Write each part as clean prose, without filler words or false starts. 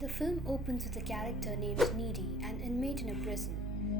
The film opens with a character named Needy, an inmate in a prison.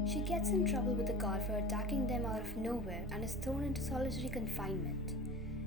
She gets in trouble with a guard for attacking them out of nowhere and is thrown into solitary confinement.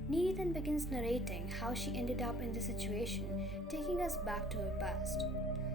Needy then begins narrating how she ended up in this situation, taking us back to her past.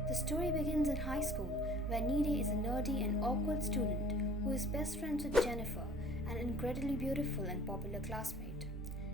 The story begins in high school, where Needy is a nerdy and awkward student who is best friends with Jennifer, an incredibly beautiful and popular classmate.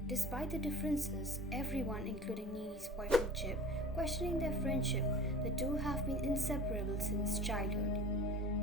Despite the differences, everyone, including Needy's boyfriend Chip, questioning their friendship, the two have been inseparable since childhood.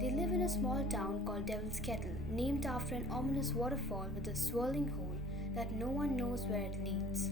They live in a small town called Devil's Kettle, named after an ominous waterfall with a swirling hole that no one knows where it leads.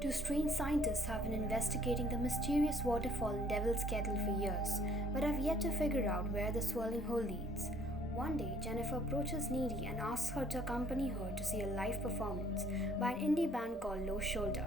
Two strange scientists have been investigating the mysterious waterfall in Devil's Kettle for years, but have yet to figure out where the swirling hole leads. One day, Jennifer approaches Needy and asks her to accompany her to see a live performance by an indie band called Low Shoulder.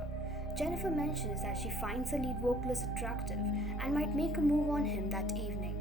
Jennifer mentions that she finds the lead vocalist attractive and might make a move on him that evening.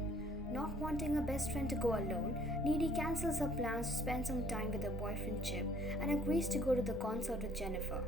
Not wanting her best friend to go alone, Needy cancels her plans to spend some time with her boyfriend Chip and agrees to go to the concert with Jennifer.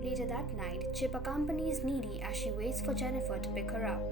Later that night, Chip accompanies Needy as she waits for Jennifer to pick her up.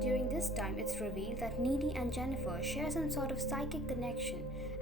During this time, it's revealed that Needy and Jennifer share some sort of psychic connection,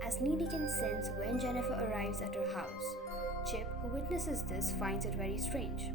as Needy can sense when Jennifer arrives at her house. Chip, who witnesses this, finds it very strange.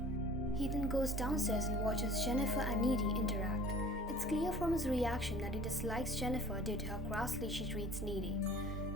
He then goes downstairs and watches Jennifer and Needy interact. It's clear from his reaction that he dislikes Jennifer due to how crassly she treats Needy.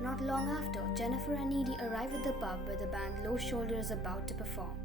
Not long after, Jennifer and Needy arrive at the pub where the band Low Shoulder is about to perform.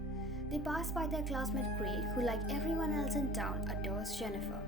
They pass by their classmate Craig, who, like everyone else in town, adores Jennifer.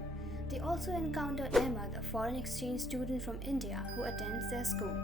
They also encounter Emma, the foreign exchange student from India who attends their school.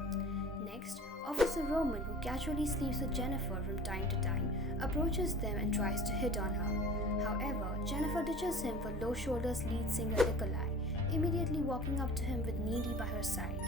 Next, Officer Roman, who casually sleeps with Jennifer from time to time, approaches them and tries to hit on her. However, Jennifer ditches him for Low Shoulder's lead singer Nikolai, immediately walking up to him with Needy by her side.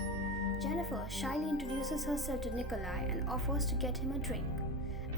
Jennifer shyly introduces herself to Nikolai and offers to get him a drink.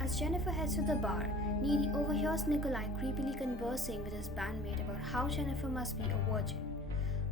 As Jennifer heads to the bar, Needy overhears Nikolai creepily conversing with his bandmate about how Jennifer must be a virgin.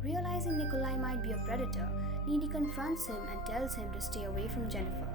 Realizing Nikolai might be a predator, Needy confronts him and tells him to stay away from Jennifer.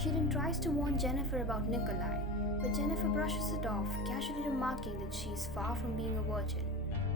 She then tries to warn Jennifer about Nikolai, but Jennifer brushes it off, casually remarking that she is far from being a virgin.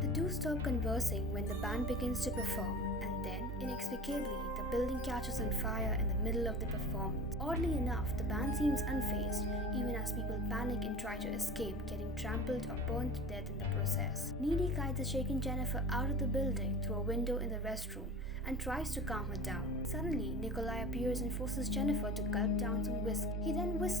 The two stop conversing when the band begins to perform, and then, inexplicably, the building catches on fire in the middle of the performance. Oddly enough, the band seems unfazed, even as people panic and try to escape, getting trampled or burned to death in the process. Needy guides the shaken Jennifer out of the building through a window in the restroom and tries to calm her down. Suddenly, Nikolai appears and forces Jennifer to gulp down some whiskey. He then whisks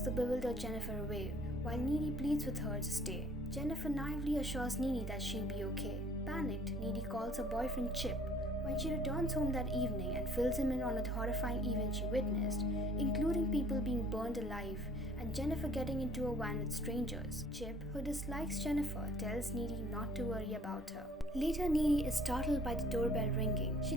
the bewildered Jennifer away, while Needy pleads with her to stay. Jennifer naively assures Needy that she'll be okay. Panicked, Needy calls her boyfriend Chip. When she returns home that evening and fills him in on a horrifying event she witnessed, including people being burned alive and Jennifer getting into a van with strangers, Chip, who dislikes Jennifer, tells Needy not to worry about her. Later, Needy is startled by the doorbell ringing. She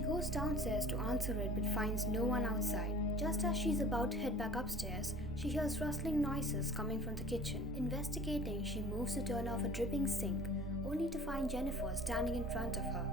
goes downstairs to answer it but finds no one outside. Just as she's about to head back upstairs, she hears rustling noises coming from the kitchen. Investigating, she moves to turn off a dripping sink, only to find Jennifer standing in front of her,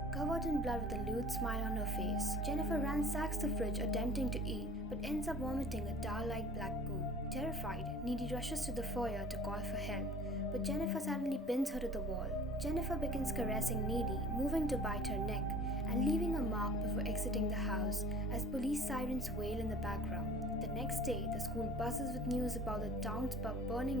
covered in blood with a lewd smile on her face. Jennifer ransacks the fridge attempting to eat, but ends up vomiting a tar-like black goo. Terrified, Needy rushes to the foyer to call for help, but Jennifer suddenly pins her to the wall. Jennifer begins caressing Needy, moving to bite her neck, and leaving a mark before exiting the house as police sirens wail in the background. The next day, the school buzzes with news about the town's pub burning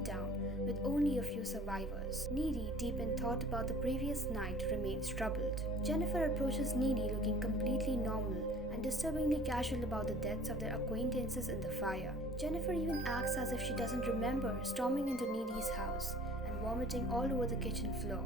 down with only a few survivors. Needy, deep in thought about the previous night, remains troubled. Jennifer approaches Needy looking completely normal and disturbingly casual about the deaths of their acquaintances in the fire. Jennifer even acts as if she doesn't remember storming into Needy's house and vomiting all over the kitchen floor.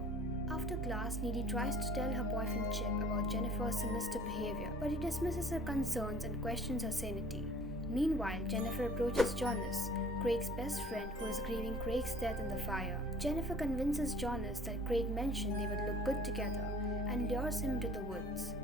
After class, Needy tries to tell her boyfriend Chip about Jennifer's sinister behavior, but he dismisses her concerns and questions her sanity. Meanwhile, Jennifer approaches Jonas, Craig's best friend who is grieving Craig's death in the fire. Jennifer convinces Jonas that Craig mentioned they would look good together and lures him to the woods.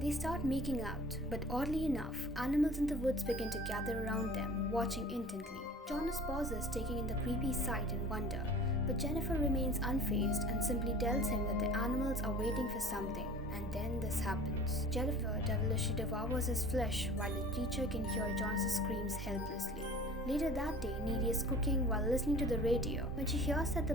They start making out, but oddly enough, animals in the woods begin to gather around them, watching intently. Jonas pauses, taking in the creepy sight in wonder, but Jennifer remains unfazed and simply tells him that the animals are waiting for something. And then this happens. Jennifer devilishly devours his flesh while the teacher can hear Jonas's screams helplessly. Later that day, Needy is cooking while listening to the radio when she hears that the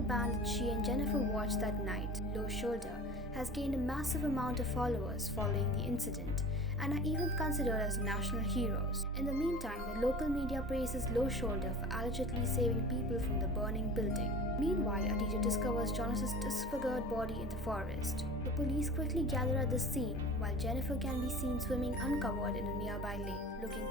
band that she and Jennifer watched that night, Low Shoulder, has gained a massive amount of followers following the incident and are even considered as national heroes. In the meantime, the local media praises Low Shoulder for allegedly saving people from the burning building. Meanwhile, a teacher discovers Jonas's disfigured body in the forest. The police quickly gather at the scene, while Jennifer can be seen swimming uncovered in a nearby lake, looking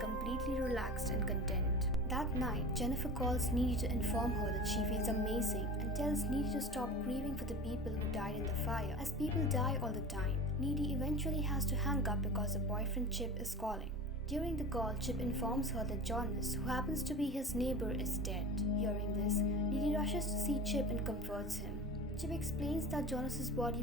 completely relaxed and content. That night, Jennifer calls Needy to inform her that she feels amazing and tells Needy to stop grieving for the people who died in the fire, as people die all the time. Needy eventually has to hang up because her boyfriend Chip is calling. During the call, Chip informs her that Jonas, who happens to be his neighbor, is dead. Hearing this, Needy rushes to see Chip and comforts him. Chip explains that Jonas's body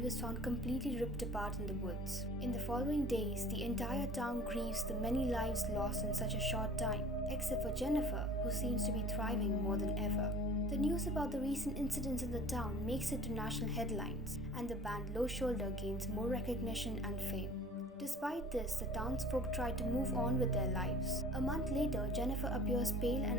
was found completely ripped apart in the woods. In the following days, the entire town grieves the many lives lost in such a short time, except for Jennifer, who seems to be thriving more than ever. The news about the recent incidents in the town makes it to national headlines, and the band Low Shoulder gains more recognition and fame. Despite this, the townsfolk try to move on with their lives. A month later, Jennifer appears pale and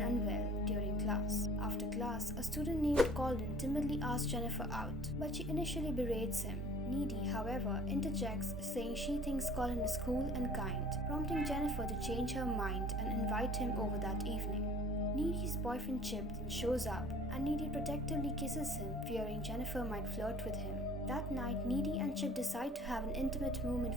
unwell during class. After class, a student named Colin timidly asks Jennifer out, but she initially berates him. Needy, however, interjects, saying she thinks Colin is cool and kind, prompting Jennifer to change her mind and invite him over that evening. Needy's boyfriend Chip then shows up, and Needy protectively kisses him, fearing Jennifer might flirt with him. That night, Needy and Chip decide to have an intimate moment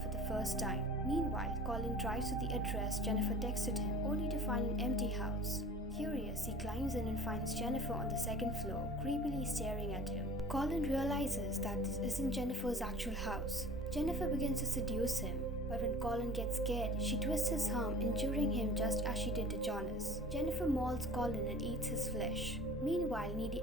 for the first time. Meanwhile, Colin drives to the address Jennifer texted him, only to find an empty house. Curious, he climbs in and finds Jennifer on the second floor, creepily staring at him. Colin realizes that this isn't Jennifer's actual house. Jennifer begins to seduce him, but when Colin gets scared, she twists his arm, injuring him just as she did to Jonas. Jennifer mauls Colin and eats his flesh. Meanwhile, Needy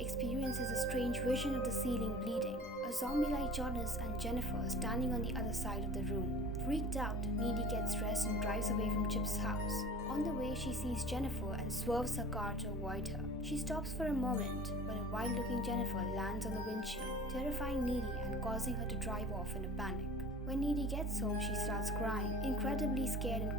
experiences a strange vision of the ceiling bleeding, a zombie like Jonas and Jennifer standing on the other side of the room. Freaked out, Needy gets dressed and drives away from Chip's house. On the way, she sees Jennifer and swerves her car to avoid her. She stops for a moment, but a wild-looking Jennifer lands on the windshield, terrifying Needy and causing her to drive off in a panic. When Needy gets home, she starts crying, incredibly scared and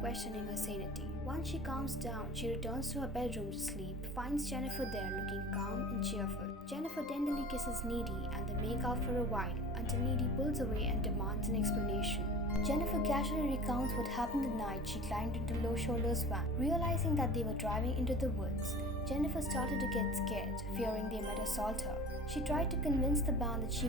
questioning her sanity. Once she calms down, she returns to her bedroom to sleep, finds Jennifer there looking calm and cheerful. Jennifer tenderly kisses Needy and they make out for a while until Needy pulls away and demands an explanation. Jennifer casually recounts what happened the night she climbed into Low Shoulder's van. Realizing that they were driving into the woods, Jennifer started to get scared, fearing they might assault her. She tried to convince the band that she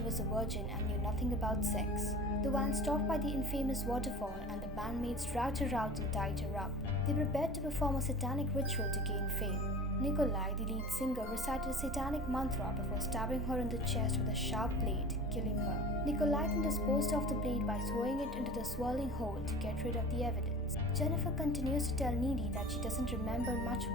was a virgin and knew nothing about sex. The van stopped by the infamous waterfall and the bandmates dragged her out and tied her up. They prepared to perform a satanic ritual to gain fame. Nikolai, the lead singer, recited a satanic mantra before stabbing her in the chest with a sharp blade, killing her. Nikolai then disposed of the blade by throwing it into the swirling hole to get rid of the evidence. Jennifer continues to tell Needy that she doesn't remember much of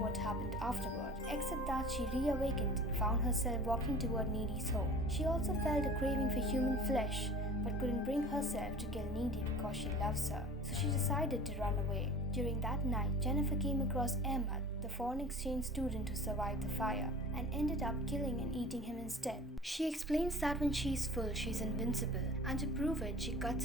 what happened afterward, except that she reawakened and found herself walking toward Needy's home. She also felt a craving for human flesh, but couldn't bring herself to kill Needy because she loves her, so she decided to run away. During that night, Jennifer came across Ahmad, the foreign exchange student who survived the fire, and ended up killing and eating him instead. She explains that when she's full, she's invincible, and to prove it, she cuts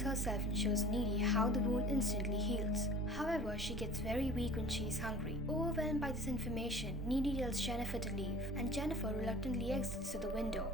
herself and shows Needy how the wound instantly heals. However, she gets very weak when she's hungry. Overwhelmed by this information, Needy tells Jennifer to leave, and Jennifer reluctantly exits to the window.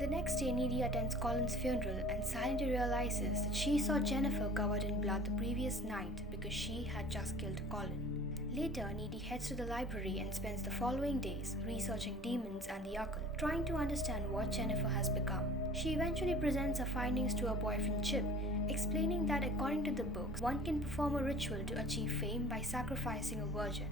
The next day, Needy attends Colin's funeral and silently realizes that she saw Jennifer covered in blood the previous night because she had just killed Colin. Later, Needy heads to the library and spends the following days researching demons and the occult, trying to understand what Jennifer has become. She eventually presents her findings to her boyfriend Chip, explaining that according to the books, one can perform a ritual to achieve fame by sacrificing a virgin.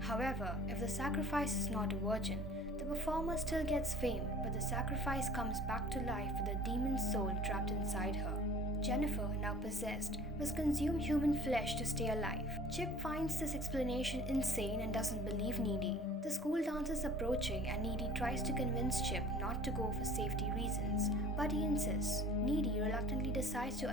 However, if the sacrifice is not a virgin, the performer still gets fame, but the sacrifice comes back to life with a demon's soul trapped inside her. Jennifer, now possessed, must consume human flesh to stay alive. Chip finds this explanation insane and doesn't believe Needy. The school dance is approaching and Needy tries to convince Chip not to go for safety reasons, but he insists. Needy reluctantly decides to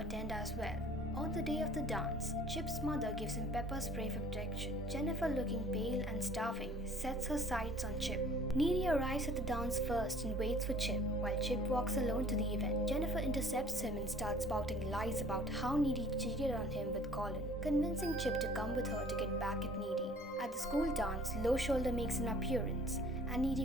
attend as well. On the day of the dance, Chip's mother gives him pepper spray for protection. Jennifer, looking pale and starving, sets her sights on Chip. Needy arrives at the dance first and waits for Chip, while Chip walks alone to the event. Jennifer intercepts him and starts spouting lies about how Needy cheated on him with Colin, convincing Chip to come with her to get back at Needy. At the school dance, Low Shoulder makes an appearance, and Needy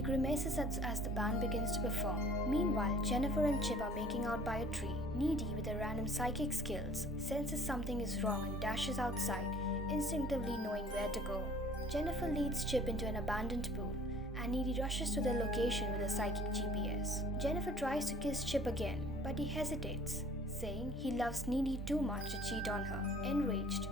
grimaces as the band begins to perform. Meanwhile, Jennifer and Chip are making out by a tree. Needy, with her random psychic skills, senses something is wrong and dashes outside, instinctively knowing where to go. Jennifer leads Chip into an abandoned pool, and Needy rushes to their location with a psychic GPS. Jennifer tries to kiss Chip again, but he hesitates, saying he loves Needy too much to cheat on her. Enraged,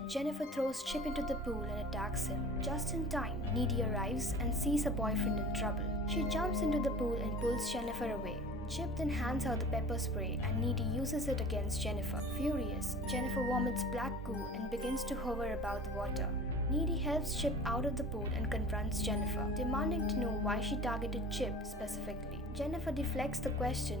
Jennifer throws Chip into the pool and attacks him. Just in time, Needy arrives and sees her boyfriend in trouble. She jumps into the pool and pulls Jennifer away. Chip then hands out the pepper spray and Needy uses it against Jennifer. Furious, Jennifer vomits black goo and begins to hover about the water. Needy helps Chip out of the pool and confronts Jennifer, demanding to know why she targeted Chip specifically. Jennifer deflects the question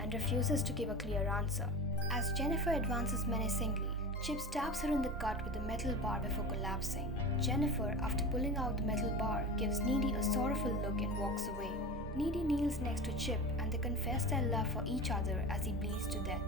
and refuses to give a clear answer. As Jennifer advances menacingly, Chip stabs her in the gut with a metal bar before collapsing. Jennifer, after pulling out the metal bar, gives Needy a sorrowful look and walks away. Needy kneels next to Chip and they confess their love for each other as he bleeds to death.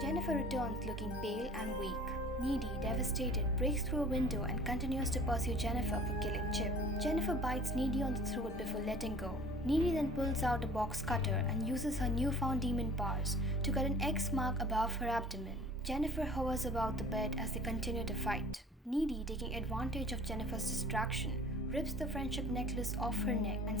Jennifer returns looking pale and weak. Needy, devastated, breaks through a window and continues to pursue Jennifer for killing Chip. Jennifer bites Needy on the throat before letting go. Needy then pulls out a box cutter and uses her newfound demon powers to cut an X mark above her abdomen. Jennifer hovers about the bed as they continue to fight. Needy, taking advantage of Jennifer's distraction, rips the friendship necklace off her neck and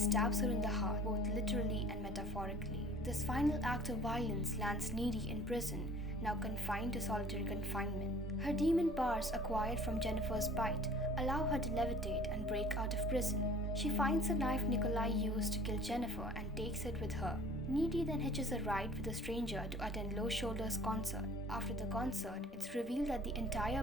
stabs her in the heart, both literally and metaphorically. This final act of violence lands Needy in prison, now confined to solitary confinement. Her demon powers acquired from Jennifer's bite allow her to levitate and break out of prison. She finds the knife Nikolai used to kill Jennifer and takes it with her. Needy then hitches a ride with a stranger to attend Low Shoulders' concert. After the concert, it's revealed that the entire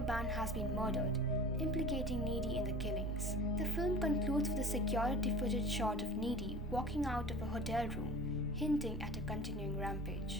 band has been murdered, implicating Needy in the killings. The film concludes with a security footage shot of Needy walking out of a hotel room, hinting at a continuing rampage.